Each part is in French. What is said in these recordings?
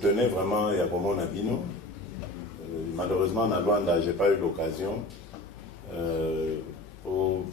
Je tenais vraiment à Gomo Nabino. Malheureusement, à Luanda, je n'ai pas eu l'occasion. Au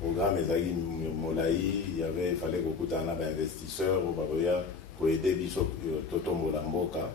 programme Ezagi Molaï, il fallait que beaucoup d'investisseurs au Baroya pour aider Biso Totombo Lamboka.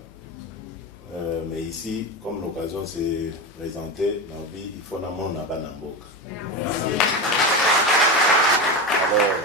Mais ici, comme l'occasion s'est présentée, il faut n'avoir un Namboka. Alors,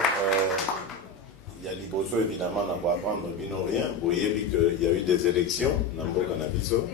il y a l'Iboso évidemment, on va apprendre rien. Vous voyez qu'il y a eu des élections, Namboka Nabiso.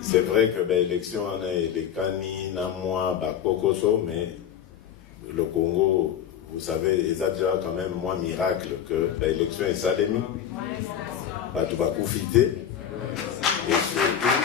C'est vrai que l'élection, on a les Kani, Namwa, Bakokoso, mais le Congo, vous savez, ils ont déjà quand même moins miracle que l'élection est salémie. Tu vas profiter. Et surtout,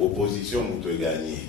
opposition, vous te gagnez.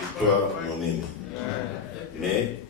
Victoire, mon ennemi. Mais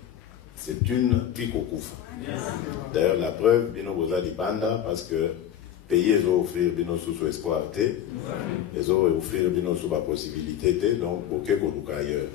c'est une pique au coup. D'ailleurs, la preuve, Bino Boza di Banda, parce que payer, ils ont offert Bino sous espoir, ils ont offert Bino sous la possibilité, donc, aucun qu'on ailleurs.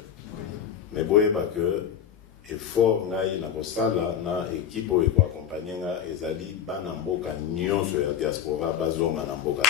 Mais vous voyez pas que effort ngai na kosala na équipe oyo accompagner nga ezali bana mboka nyonso ya diaspora bazonga na mboka.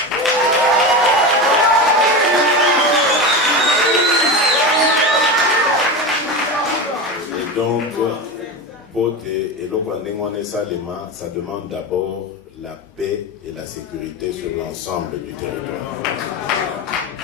Et donc ça demande d'abord la paix et la sécurité sur l'ensemble du territoire.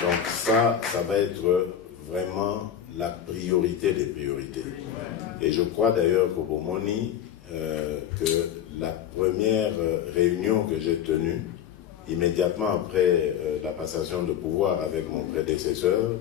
Donc ça va être vraiment la priorité des priorités. Et je crois d'ailleurs qu'au Bomoni, que la première réunion que j'ai tenue, immédiatement après la passation de pouvoir avec mon prédécesseur,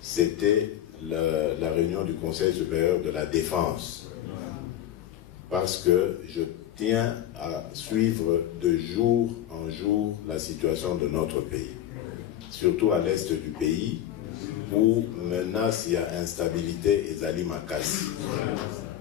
c'était la réunion du Conseil supérieur de la défense. Parce que je tiens à suivre de jour en jour la situation de notre pays. Surtout à l'est du pays, où menace, il y a instabilité et Zali Makasi.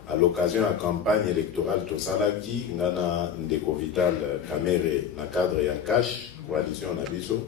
À l'occasion de la campagne électorale Tosalaki, Nana Ndeko Vital Kamere, dans le cadre de Yakash, coalition Nabiso,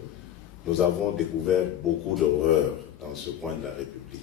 nous avons découvert beaucoup d'horreurs dans ce coin de la République.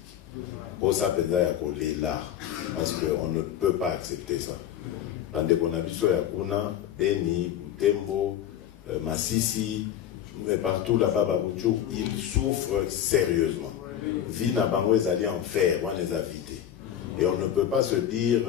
Pour ça, là, parce qu'on ne peut pas accepter ça. Dans Ndeko Nabiso, Yakuna, Beni, Butembo, Massissi, mais partout là-bas, ils souffrent sérieusement. Vie n'a pas allé en faire, on les a vidés. Et on ne peut pas se dire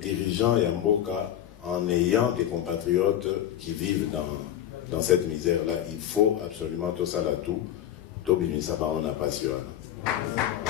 dirigeant Yamboka en ayant des compatriotes qui vivent dans cette misère-là. Il faut absolument tout ça là tout. Tobini Saba, on n'a pas su. Donc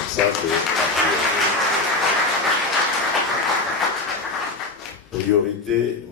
ça, c'est priorité.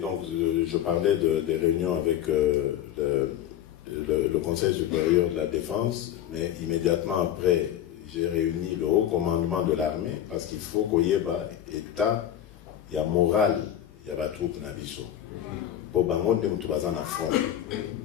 Donc, je parlais des réunions avec le Conseil supérieur de la défense, mais immédiatement après, j'ai réuni le haut commandement de l'armée, parce qu'il faut qu'il y ait un état, il y a moral, il y a des troupes nabiso. Pour que nous soyons en front,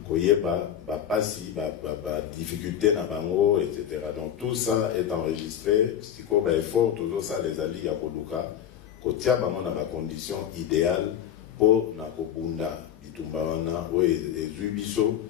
qu'il y ait des difficultés, etc. Donc tout ça est enregistré, c'est qu'il y a effort, tout ça, les alliés à Koluka, qu'il y a des conditions idéales pour Nakobunda, Itumbana, et Zubiso,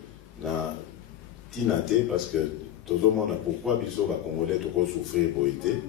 na tinate, parce que tout le monde a pourquoi biso va congolais tout souffrir pour été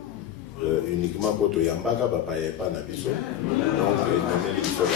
uniquement pour to yambaka papa pas na biso, donc il biso là.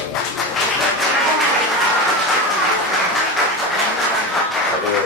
Alors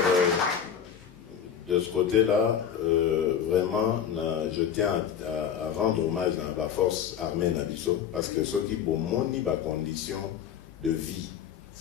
de ce côté-là, vraiment, je tiens à rendre hommage à la force armée na biso, parce que ceux qui pour moni ba condition de vie.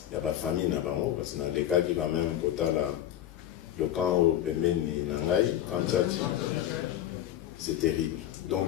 Il y a pas de famille là-bas, parce que dans les cas qui va même côté là, le camp au Pemeni Nangai, c'est terrible. Donc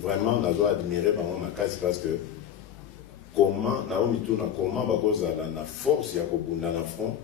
vraiment, on doit admirer ma case, parce que comment, comment la force ya kobunda na front,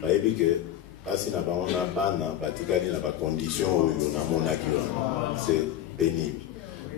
baebi que parce que on a bana, batikali na ba condition na monaki, c'est pénible.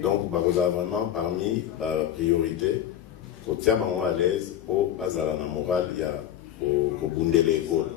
Donc vraiment parmi la priorité. Quand tu es à l'aise, au bazar na moral, il y a au bundele école.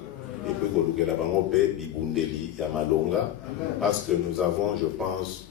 Et puis quand tu es là-bas, il bundeli, il y a malonga, parce que nous avons, je pense,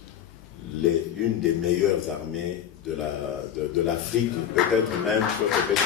l'une des meilleures armées de l'Afrique, peut-être même sur ce pays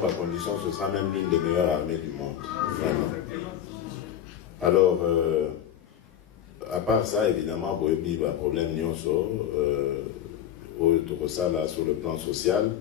par condition, ce sera même l'une des meilleures armées du monde, vraiment. Alors, à part ça, évidemment, il y a un problème sur le plan social.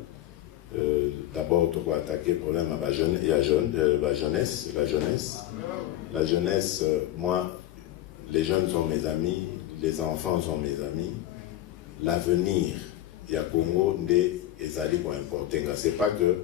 D'abord, on va attaquer le problème à la jeunesse. La jeunesse, moi, les jeunes sont mes amis, les enfants sont mes amis. L'avenir, il y a Congo, des ezali pour importer. C'est pas que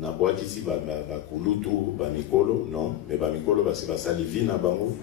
na boîte ici, bakulutu, bamikolo, non, mais bamikolo, c'est pas ça, livi na bango,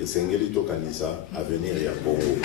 et sengeli to kanisa, avenir il y a Congo.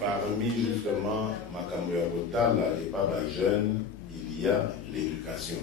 Parmi justement Makambo ya Botala et pas les jeunes, il y a l'éducation.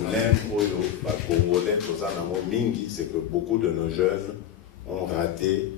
Problème Congolais, c'est que beaucoup de nos jeunes ont raté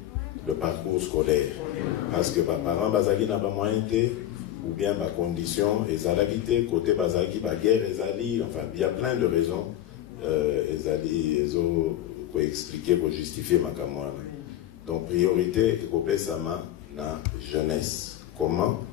le parcours scolaire. Parce que les parents bazali n'a pas moyen ou bien ma condition ezalaki côté bazali ba guerre ezali, enfin il y a plein de raisons ezali ezo ko expliquer pour justifier ma kamwana. Donc priorité ekopé sama na jeunesse. Comment?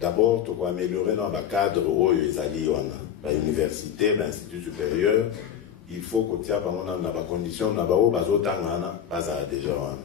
D'abord, tu dois améliorer dans le cadre où ezali wana, ba université, l'institut supérieur, il faut que tu aies des conditions na ba o bazotanga baza déjà wana.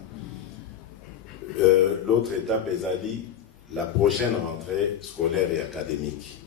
L'autre étape ezali la prochaine rentrée scolaire et académique.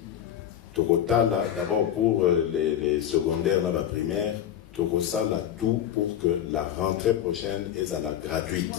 Total, d'abord pour les secondaires, la primaire, Total a tout pour que la rentrée prochaine est à la gratuite.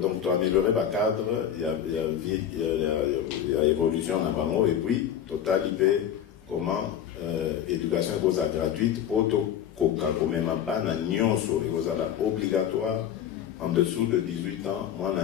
Donc, tu as amélioré le cadre, il y a évolution dans Bango, et puis, total, il y comment éducation est gratuite, pour même pas obligatoire, en dessous de 18 ans, moi, on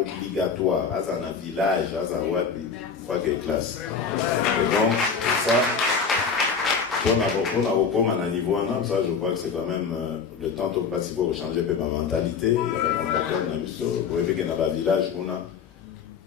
obligatoire, à un village, à un web, fois qu'il classe. Et donc, ça, pour avoir niveau ça, je crois que c'est quand même le temps de passer pour changer ma mentalité. Il y a un comportement, vous voyez qu'il y a un village,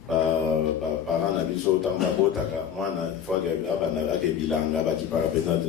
parents n'habitent autant de moi, il faut qu'il y ait un bilan,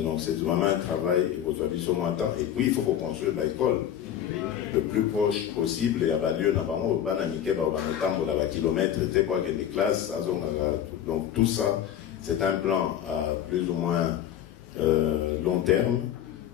donc c'est vraiment un travail, et puis il faut qu'on construise l'école le plus proche possible. Il y a lieu dans kilomètres, des classes, donc tout ça, c'est un plan à plus ou moins long terme,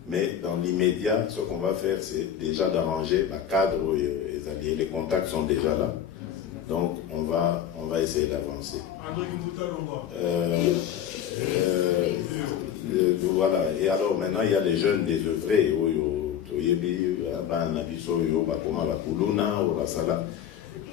mais dans l'immédiat, ce qu'on va faire, c'est déjà d'arranger le cadre où les contacts sont déjà là. Donc, on va essayer d'avancer. Voilà. Et alors, maintenant, il y a les jeunes désœuvrés.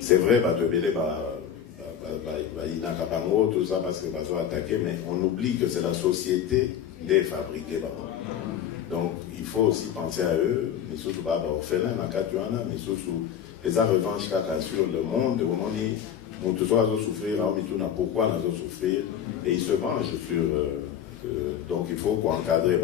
C'est vrai, tout ça parce que attaquer, mais on oublie que c'est la société des fabriqués. Donc il faut aussi penser à eux, mais surtout orphelins, mais surtout les revanches sur le monde, où on doit souffrir, pourquoi on doit souffrir, et ils se vengent sur. Donc il faut encadrer.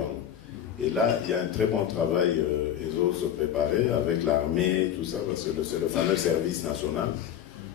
Et là, il y a un très bon travail, ils ont se préparer avec l'armée, tout ça, parce que c'est le fameux service national.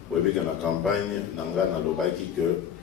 Vous voyez que dans la campagne,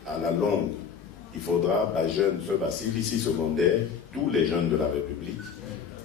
à la longue, il faudra, jeunes, ceux ici secondaire, tous les jeunes de la République,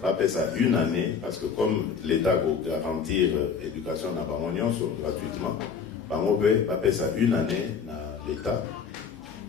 va faire ça une année, parce que comme l'État va garantir l'éducation dans gratuitement, va faire ça une année dans l'État,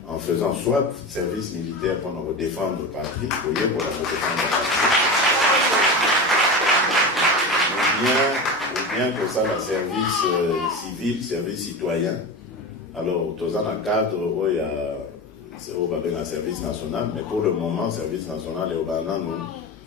en faisant soit service militaire pour nous défendre le patrie, pour la défendre la patrie, ou bien que ça, le service civil, service citoyen. Alors, dans un cadre où il y a un service national, mais pour le moment, le service national est au Ghana, nous,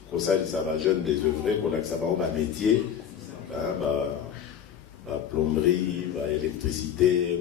pour ça, ça va jeune désœuvré, pour ça va un métier, plomberie, électricité,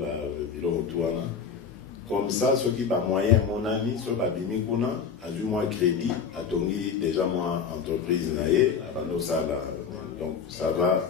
comme ça, ceux qui ont moyen, mon ami, ceux qui ont a du moins crédit, a déjà moins entreprise, donc ça va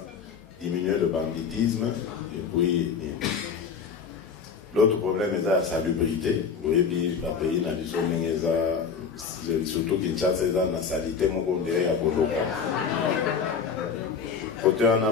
diminuer le banditisme, et puis L'autre problème est la salubrité. Oui, puis le pays n'a pas surtout Kinshasa, c'est la salité, mon condé à Boloka. Côté on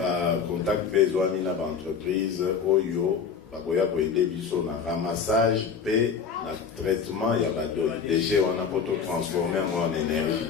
a contact besoin d'une entreprise, Oyo, bakoya pour aider biso na ramassage, et na traitement, il y a pas de déchets, on a pour tout transformer en énergie.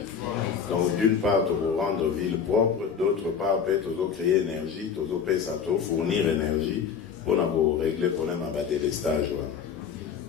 Donc d'une part, pour rendre ville propre, d'autre part, peut créer énergie, fournir énergie, pour régler le problème à battre les stages.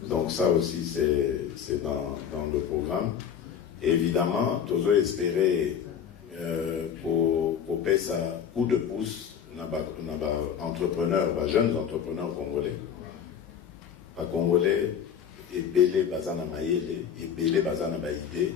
Donc ça aussi, c'est dans le programme. Et évidemment, tous espérer pour payer ça coup de pouce, entrepreneurs, jeunes entrepreneurs congolais. Pas congolais, et belé bazana maïle, et belé bazana baïdé,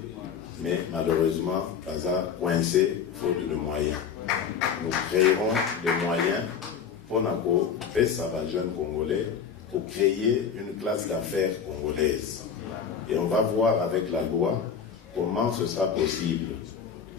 mais malheureusement, baza coincé faute de moyens. Nous créerons des moyens pour payer ça jeunes congolais, pour créer une classe d'affaires congolaise. Et on va voir avec la loi comment ce sera possible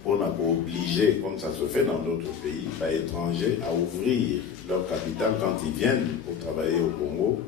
pour obliger, comme ça se fait dans d'autres pays, par étrangers, à ouvrir leur capital quand ils viennent pour travailler au Congo,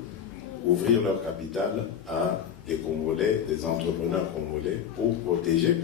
ouvrir leur capital à des Congolais, des entrepreneurs congolais, pour protéger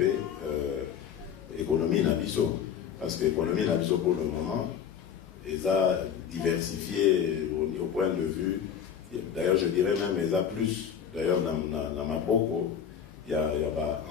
l'économie Nabiso. Parce que l'économie Nabiso, pour le moment, ils ont diversifié au point de vue. D'ailleurs, je dirais même, ils ont plus. D'ailleurs, dans ma boko, il y a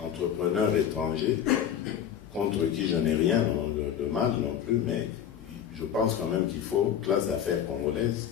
entrepreneurs étrangers contre qui je n'ai rien de mal non plus, mais je pense quand même qu'il faut classe d'affaires congolaise.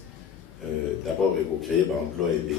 D'abord, il faut créer l'emploi et puis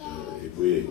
il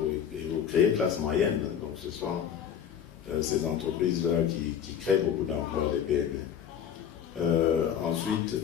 faut créer classe moyenne. Donc, ce sont ces entreprises-là qui créent beaucoup d'emplois, les PME. Ensuite,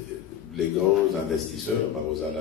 les gros investisseurs, vous allez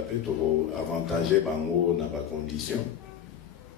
avantager bango dans les conditions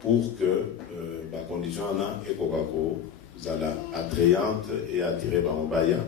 pour que les conditions soient attrayantes et attirer bango baya.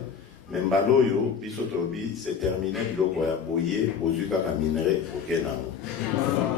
Mais mbaloyo bisotobi c'est terminé biloko ya boye bozuka ka minerai okenango.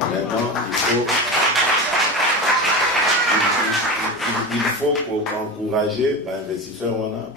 Maintenant, il faut encourager les investisseurs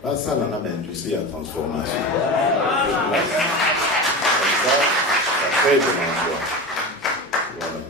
pas ça dans l'industrie à transformation. Comme ça crée de l'emploi. Voilà.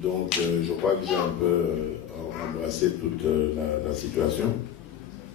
Donc, je crois que j'ai un peu embrassé toute la situation.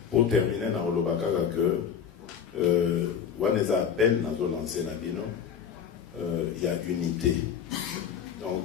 Pour terminer, dans le Lobakaka, on a à peine dans lancé Nabino, il y a unité. Donc,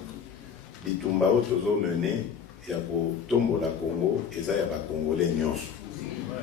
les Tumbao Tozo mené, il y a pour Tombo la Congo, et ça, il y a pas Congolais Nyos.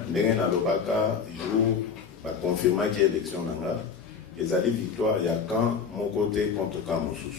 Ndenge na Lobaka, jour, va confirmer qu'il y a élection nanga, et ça, les victoires, il y a quand mon côté contre quand mon sous.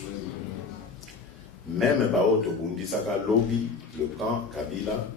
Même Bao Tobundi Saka lobby, le camp Kabila,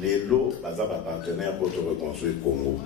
les lots, baza ba partenaires pour te reconstruire le Congo.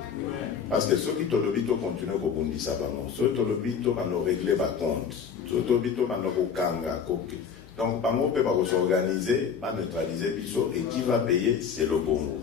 Parce que ceux qui te lobby, continuent à Bundi Sabano. Ceux qui te lobby, vont régler ba compte. Ceux qui te lobby, vont kanga, koke. Donc, Bango peut s'organiser, pas neutraliser Bisso, et qui va payer, c'est le Congo.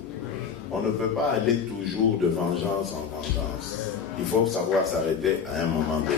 On ne peut pas aller toujours de vengeance en vengeance. Il faut savoir s'arrêter à un moment donné.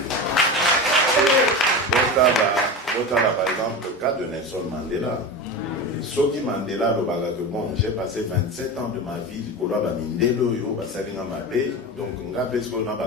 Par exemple, le cas de Nelson Mandela. Soki Mandela, bon, j'ai passé 27 ans de ma vie, donc on a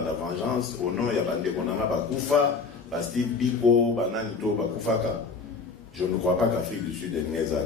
la vengeance, au nom, il y a Bakufa, Steve Biko, Bananito, Bakufaka. Je ne crois pas qu'Afrique du Sud est Néza.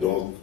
Donc,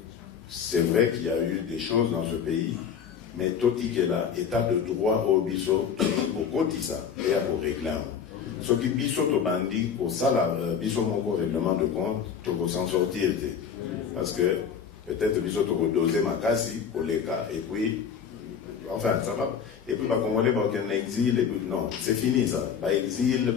c'est vrai qu'il y a eu des choses dans ce pays, mais Toti qui est là, état de droit au biso, au Kotissa, et à vos réclames. Ce qui biso to bandi, au sala, biso mon règlement de compte, tu vas s'en sortir. Parce que peut-être biso to doser ma casse, pour les cas, et puis, enfin, ça va. Et puis, Congolais, un exil, et puis, non, c'est fini ça. Pas exil,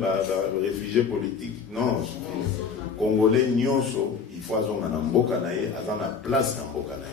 réfugié politique, non. Congolais, nyonso, il faut avoir un mboka nae, avoir la place dans mboka nae.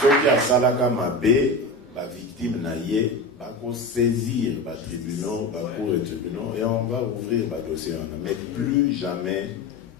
Ceux qui a salaka mabé, la victime naie, va saisir les tribunaux, les cours et tribunaux, et on va ouvrir le dossier. Mais plus jamais,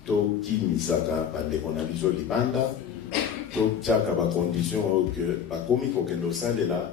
Toki Misaka, les conditions libanda, Tokiaka, les conditions que, comme il faut que nous sachions là,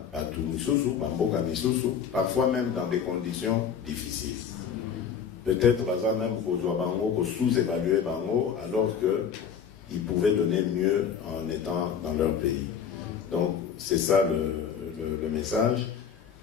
parfois même dans des conditions difficiles. Peut-être même qu'on sous-évaluer Bango, alors qu'ils pouvaient donner mieux en étant dans leur pays. Donc, c'est ça le message.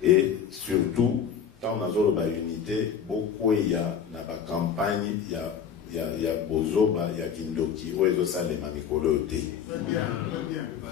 Et surtout, dans la unité, beaucoup il y a dans la campagne, il y a Bozoba, il y a Kindoki,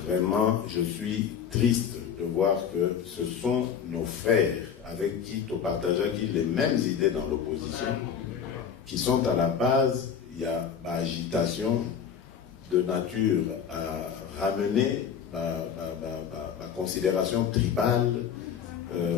Vraiment, je suis triste de voir que ce sont nos frères avec qui tu partages les mêmes idées dans l'opposition, qui sont à la base, il y a l'agitation de nature à ramener la considération tribale,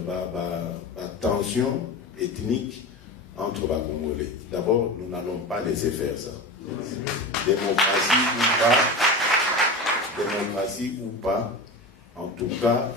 la tension ethnique entre les Congolais. D'abord, nous n'allons pas laisser faire ça. Démocratie ou pas, en tout cas,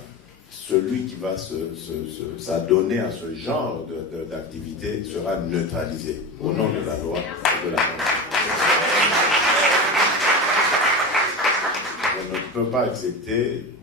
celui qui va s'adonner à ce genre d'activité sera neutralisé au nom de la loi et de la Constitution. On ne peut pas accepter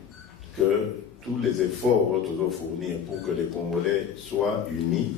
que tous les efforts que fournir pour que les Congolais soient unis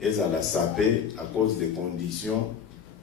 et à la saper à cause des conditions,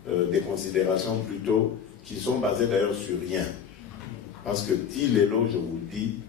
des considérations plutôt qui sont basées d'ailleurs sur rien. Parce que Tilélo, je vous dis,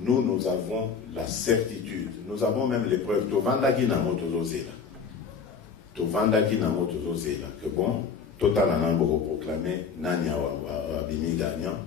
nous avons la certitude, nous avons même les preuves. Tovandaki na motozozela. Tovandaki na motozozela. Que bon, total en a proclamé Nanya Wabini gagnant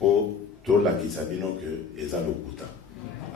pour tout la Kisabino que Ezalo Kuta.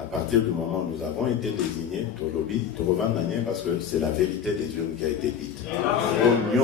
À partir du moment où nous avons été désignés, Tolobi, Trovandanya, parce que c'est la vérité des urnes qui a été dite. Il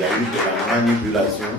y a eu de la manipulation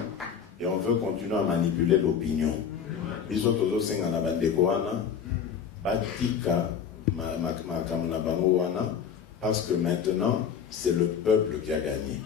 et on veut continuer à manipuler l'opinion. Parce que maintenant, c'est le peuple qui a gagné.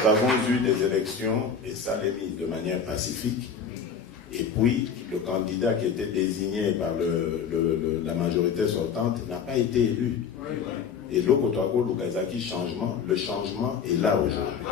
Nous avons eu des élections, et ça l'est mis de manière pacifique. Et puis, le candidat qui était désigné par la majorité sortante n'a pas été élu. Et l'Okotoago, Lukazaki, le changement est là aujourd'hui.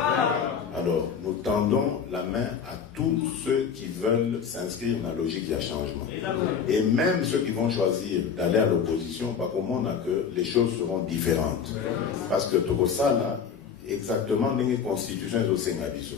Alors, nous tendons la main à tous ceux qui veulent s'inscrire dans la logique du changement. Et même ceux qui vont choisir d'aller à l'opposition, pas comme on a que les choses seront différentes. Parce que Tokosala, exactement dans les constitutions au Séngabiso.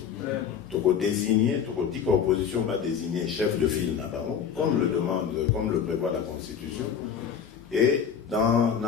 Toko désigner, Toko dit que l'opposition va désigner chef de file comme le demande, comme le prévoit la Constitution. Et dans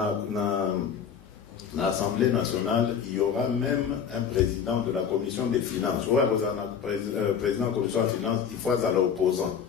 l'Assemblée nationale, il y aura même un président de la commission des finances. Ouais, vous avez un président de la commission des finances, il faut à l'opposant.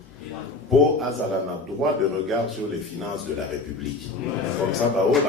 Pour avoir un droit de regard sur les finances de la République. Comme ça, bah, pouvoir,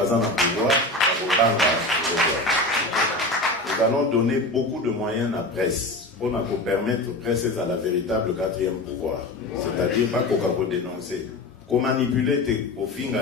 nous allons donner beaucoup de moyens à la presse pour nous permettre de presser à la véritable quatrième pouvoir. C'est-à-dire pas qu'on va dénoncer. Qu'on manipule au fin de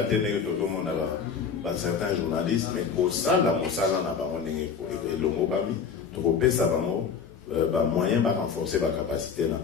la certains journalistes, mais pour ça, la Moussala n'a pas et le mot bami, trop ça va moyen va renforcer la capacité là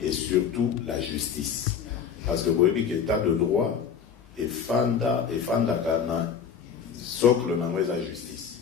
et surtout la justice. Parce que vous voyez que l'état de droit est fanda kana socle dans la justice.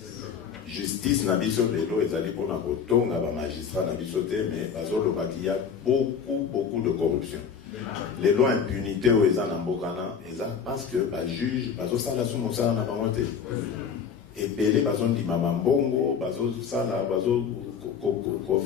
Justice n'a biso lelo ezali pour na kotonga ba magistrat na biso te mais bazolo il y a beaucoup de corruption. Les lois impunité au eza na mbokana eza parce que ba juge bazo sala sumo sala na bango te. Et belé bazo di mama mbongo bazo sala bazo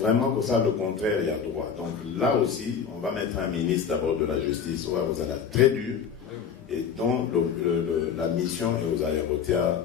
vraiment que ça le contraire il y a droit. Donc là aussi on va mettre un ministre d'abord de la justice ouais, vous allez très dur et dont la mission est aux aéroports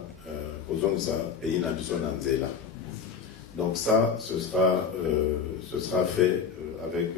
donc ça, ce sera fait avec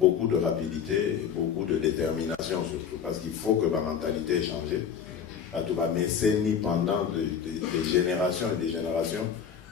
beaucoup de rapidité et beaucoup de détermination surtout, parce qu'il faut que ma mentalité ait changé. Mais pendant des générations et des générations,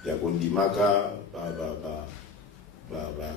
il y a Kondimaka,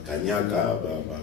Kanyaka,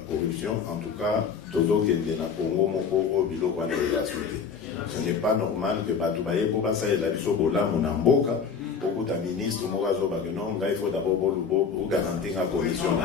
corruption, en tout cas, Todo Kendena Congo, Moko, Obilo, Kwaneza Souté. Ce n'est pas normal que Batoubaye, pour passer la Bisobola, Monamboka, beaucoup de ministres, Morazo Bagenon, il faut d'abord pour garantir la commission.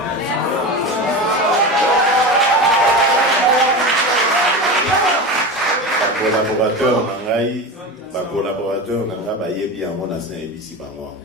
Collaborateur nanga bayebi yango na sina ebisi bango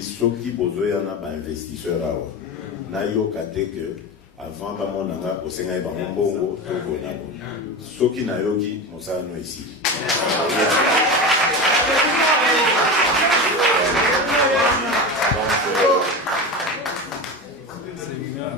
soki bozoyana bainvestisseur awa nayoka te ke avant bamonanga kosenga bango mbongo tokona soki nayoki mosala no esili.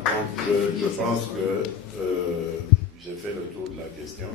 Donc, je pense que j'ai fait le tour de la question.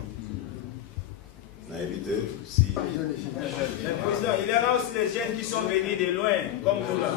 On a évité si... Le président, il y en a aussi des jeunes qui sont venus de loin, comme nous là.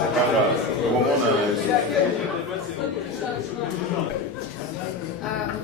C'est pas grave. Au moment on a...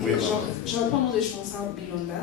Oui, je reprends mon nom de Chansar Bilonda.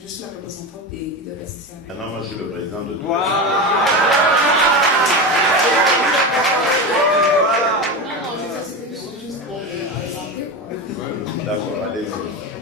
Je suis la représentante des PCCA. Maintenant, moi, je suis le président de tout. Non, c'était juste pour présenter. D'accord, allez-y.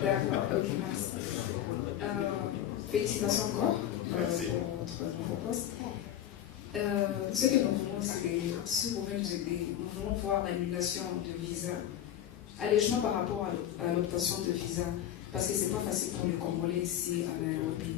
D'accord, ok, merci. Félicitations encore Merci. pour votre nouveau poste. Ce que nous voulons, c'est, si vous pouvez nous aider, nous voulons voir l'annulation de visa, allègement par rapport à l'obtention de visa, parce que c'est pas facile pour les Congolais ici à Nairobi.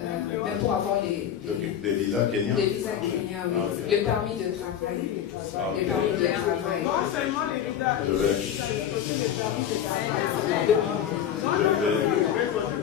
Même pour avoir des visas kenyans. Des visas kenyans, oui. Le permis de travail. Le permis de travail. Non seulement les visas,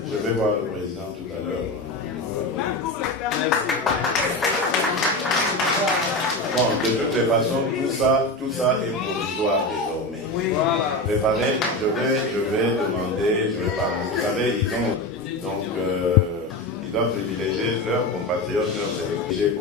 Je vais voir le président tout à l'heure. même pour les permis. Bon, de toute façon, tout ça est provisoire désormais. Oui, voilà. Préparez, je vais demander, je vais parler. Vous savez, ils doivent privilégier leurs compatriotes, leurs étrangers.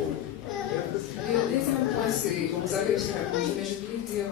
Le deuxième point, c'est, vous avez aussi répondu, mais je voulais dire,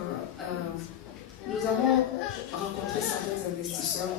nous avons rencontré certains investisseurs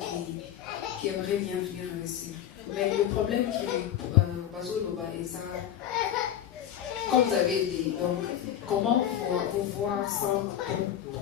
qui aimeraient bien venir investir. Mais le problème qui est, Bazoloba et ça, comme vous avez dit, donc, comment vous voir sans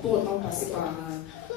pour autant passer par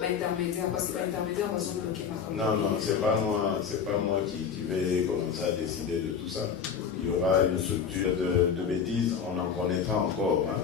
l'intermédiaire, parce que l'intermédiaire va se bloquer ma commande. Non, c'est pas moi qui vais commencer à décider de tout ça. Il y aura une structure de bêtises, on en connaîtra encore. Hein.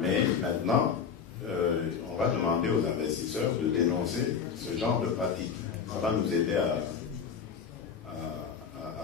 Mais maintenant, on va demander aux investisseurs de dénoncer ce genre de pratique. Ça va nous aider à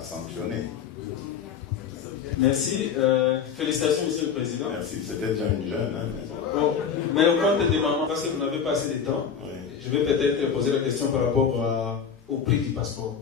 sanctionner. Merci. Félicitations, Monsieur le Président. Merci. C'était déjà une jeune. Hein, bon, mais au compte des moments, parce que vous n'avez pas assez de temps, oui. Je vais peut-être poser la question par rapport au prix du passeport.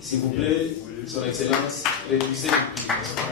S'il vous plaît, Son Excellence, réduisez le prix du passeport.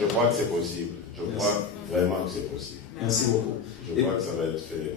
Je crois que c'est possible. Je crois vraiment que c'est possible. Merci beaucoup. Je crois que ça va être fait.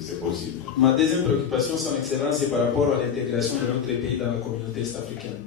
C'est possible. Ma deuxième préoccupation, Son Excellence, c'est par rapport à l'intégration de notre pays dans la communauté est-africaine.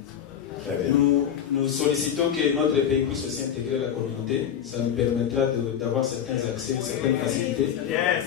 Nous sollicitons que notre pays puisse aussi intégrer la communauté. Ça nous permettra d'avoir certains accès, certaines facilités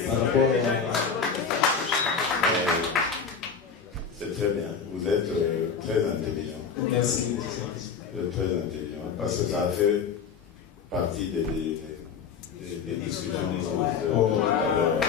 par rapport à... C'est très bien. Vous êtes très intelligent. Merci. Vous êtes très intelligent. Parce que ça a fait partie des discussions de tout à l'heure.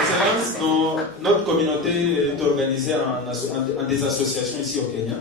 Excellence, notre communauté est organisée en des associations ici au Kenya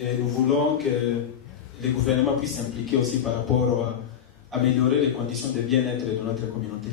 et nous voulons que les gouvernements puissent s'impliquer aussi par rapport à améliorer les conditions de bien-être de notre communauté.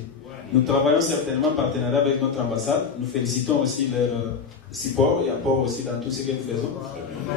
Nous travaillons certainement en partenariat avec notre ambassade. Nous félicitons aussi leur support et apport aussi dans tout ce que nous faisons.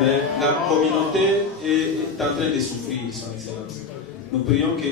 Mais la communauté est en train de souffrir, Son Excellence. Nous prions que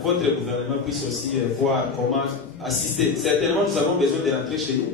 votre gouvernement puisse aussi voir comment assister. Certainement, nous avons besoin de rentrer chez nous,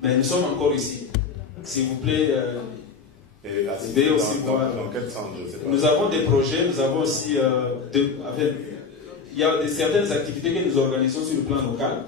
mais nous sommes encore ici. S'il vous plaît, veuillez aussi voir. Dans quel sens, je sais pas. Nous avons des projets, nous avons aussi... il y a certaines activités que nous organisons sur le plan local.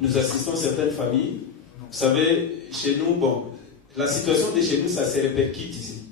Nous assistons certaines familles. Vous savez, chez nous, bon, la situation de chez nous, ça se répercute ici.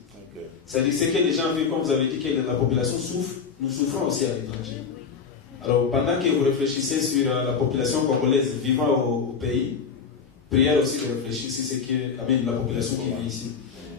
C'est-à-dire que les gens vivent, comme vous avez dit, que la population souffre. Nous souffrons aussi à l'étranger. Alors, pendant que vous réfléchissez sur la population congolaise vivant au pays, prière aussi de réfléchir sur ce qui amène la population qui vit ici.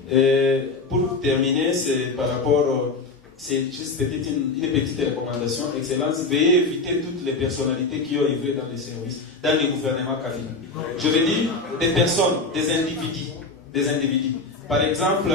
Et pour terminer, c'est par rapport... C'est juste une petite recommandation. Excellence, veuillez éviter toutes les personnalités qui ont œuvré dans les services, dans les gouvernements kabila. Je veux dire des personnes, des individus. Par exemple,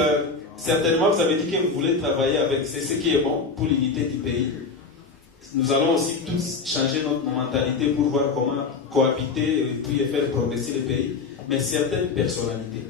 certainement vous avez dit que vous voulez travailler avec ce qui est bon pour l'unité du pays. Nous allons aussi tous changer notre mentalité pour voir comment cohabiter et puis faire progresser le pays. Mais certaines personnalités,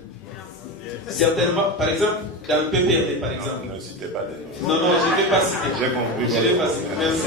certainement, par exemple, dans le PPRD, par exemple. Ne citez pas des noms. Non, je ne vais pas citer. J'ai compris. Je ne vais pas citer. Merci.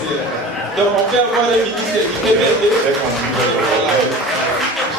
Donc, on peut avoir les ministres du PPRD. J'ai compris.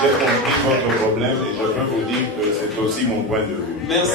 j'ai compris votre problème et je peux vous dire que c'est aussi mon point de vue. Merci.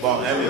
Bon, un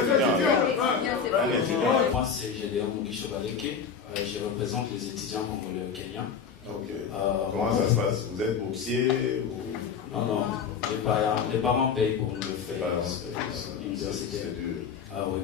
étudiant. Moi, c'est Gédéon Mugisho Baleke. Je représente les étudiants congolais au Kenya. Ok. Comment ça se passe? Vous êtes boursier ou... Non. Les parents payent pour nous le faire. C'est dur. Ah oui.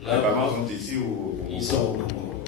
Les parents sont ici ou... Ils sont au Congo.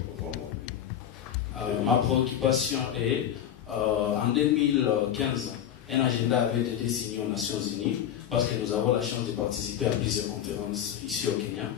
Ma préoccupation est, en 2015, un agenda avait été signé aux Nations Unies parce que nous avons la chance de participer à plusieurs conférences ici au Kenya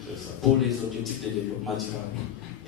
pour les objectifs de développement durable.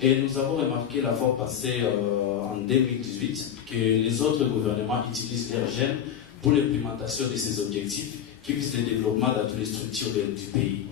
Et nous avons remarqué la fois passée, en 2018, que les autres gouvernements utilisent leurs jeunes pour l'implémentation de ces objectifs qui visent le développement dans toutes les structures du pays.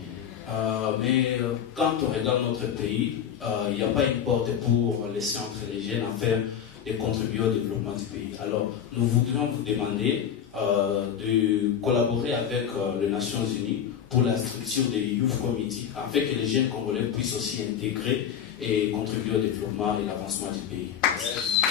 Mais quand on regarde notre pays, il n'y a pas une porte pour laisser entrer les jeunes afin de contribuer au développement du pays. Alors, nous voudrions vous demander de collaborer avec les Nations Unies pour la structure des Youth Committee, afin que les jeunes congolais puissent aussi intégrer et contribuer au développement et l'avancement du pays. Merci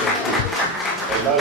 beaucoup. Et là,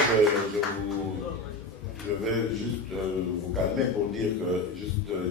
je vais juste vous calmer pour dire que,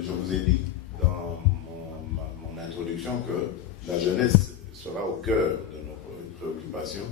je vous ai dit dans mon introduction que la jeunesse sera au cœur de nos préoccupations.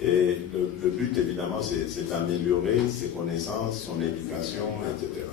Et le but, évidemment, c'est d'améliorer ses connaissances, son éducation, etc.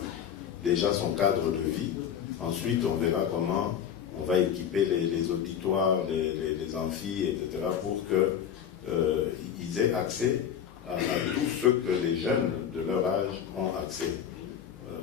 Déjà son cadre de vie. Ensuite, on verra comment on va équiper les auditoires, les amphis, etc. pour qu'ils aient accès à tout ce que les jeunes de leur âge ont accès.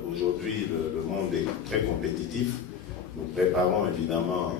Aujourd'hui, le monde est très compétitif. Nous préparons évidemment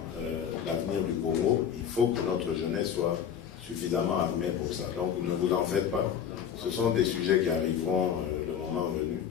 l'avenir du Congo. Il faut que notre jeunesse soit suffisamment armée pour ça. Donc ne vous en faites pas. Ce sont des sujets qui arriveront le moment venu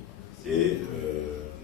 et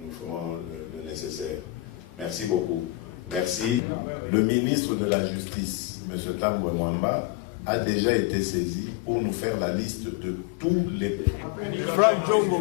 nous ferons le nécessaire. Merci beaucoup. Merci. Le ministre de la Justice, M. Tambwe Mwamba, a déjà été saisi pour nous faire la liste de tous les... Franck Djongo,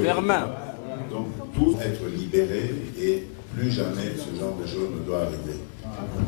Fermin. Donc, tous être libérés et plus jamais ce genre de choses ne doit arriver.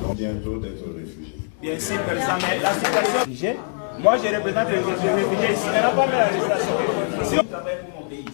Donc, bientôt d'être réfugiés. Bien sûr, président, mais la situation... Moi, je représente les réfugiés ici. Il n'y a pas de la législation. Si on travaille pour mon pays,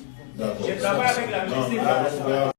je travaille avec la ministre de la...